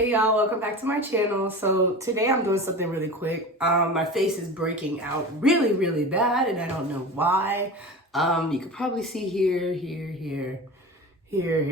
Hey y'all, welcome back to my channel. So today I'm doing something really quick. My face is breaking out really bad and I don't know why. You could probably see here.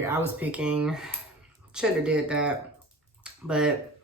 I was picking, shouldn't have did that, but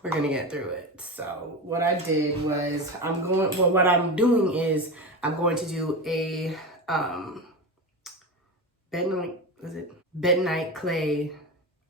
we're gonna get through it. So what I did was what I'm doing is I'm going to do a Bentonite clay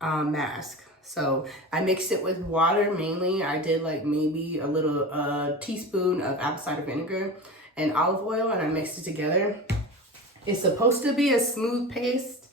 mask. So I mixed it with water mainly. I did like maybe a little teaspoon of apple cider vinegar and olive oil, and I mixed it together. It's supposed to be a smooth paste,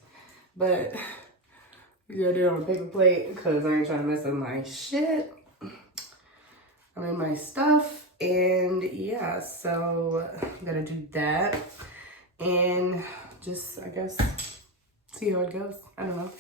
but you gotta do it on a paper plate because I ain't trying to mess up my shit. I mean my stuff, and yeah, so I'm gonna do that and just, I guess, see how it goes. I don't know.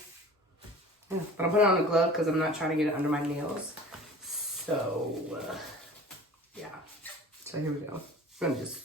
Yeah, but I'm putting on a glove because I'm not trying to get it under my nails. So, yeah. So here we go. I'm gonna just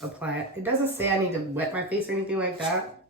apply it. It doesn't say I need to wet my face or anything like that.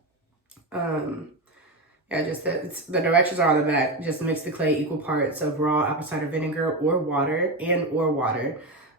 Yeah, just that the directions are on the back. Just mix the clay equal parts of raw apple cider vinegar or water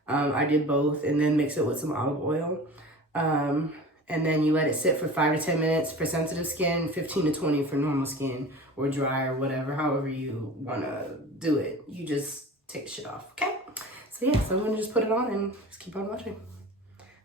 I did both, and then mix it with some olive oil. And then you let it sit for 5 to 10 minutes for sensitive skin, 15 to 20 for normal skin or dry or whatever, however you want to do it. You just take the shit off, okay? So yeah, so I'm going to just put it on and just keep on watching.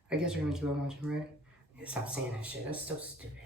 I guess you're going to keep on watching, right? Yeah, stop saying that shit. That's so stupid.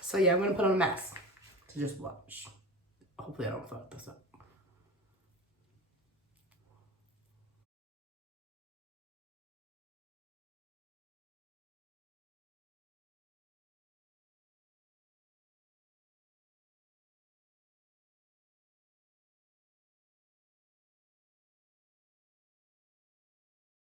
So yeah, I'm going to put on a mask to just watch. Hopefully I don't fuck this up.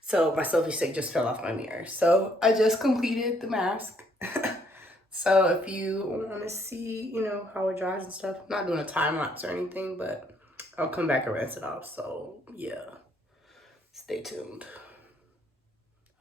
So my selfie stick just fell off my mirror. So I just completed the mask. So if you want to see, how it dries and stuff, I'm not doing a time lapse or anything, but I'll come back and rinse it off. So yeah, stay tuned.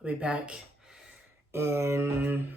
I'll be back in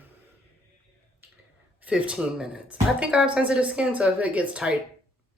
15 minutes. I think I have sensitive skin, so if it gets tight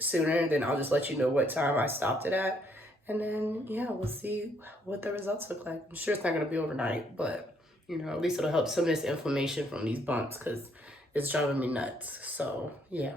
sooner, then I'll just let you know what time I stopped it at. And then, yeah, we'll see what the results look like. I'm sure it's not going to be overnight, but, at least it'll help some of this inflammation from these bumps because it's driving me nuts. So, yeah.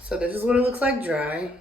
So this is what it looks like dry.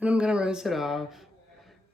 And I'm going to rinse it off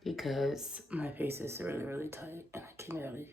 because my face is really tight and I can't really...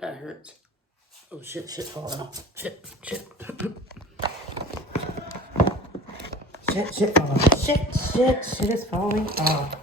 that hurts. Oh, shit falling off. Shit. Shit falling off. Shit is falling off.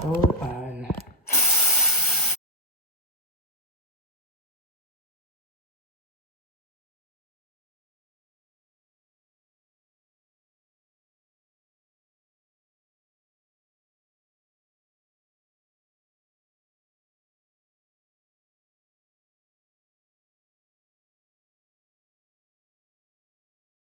Hold on.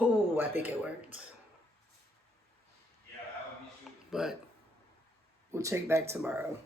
Oh, I think it worked. But we'll check back tomorrow.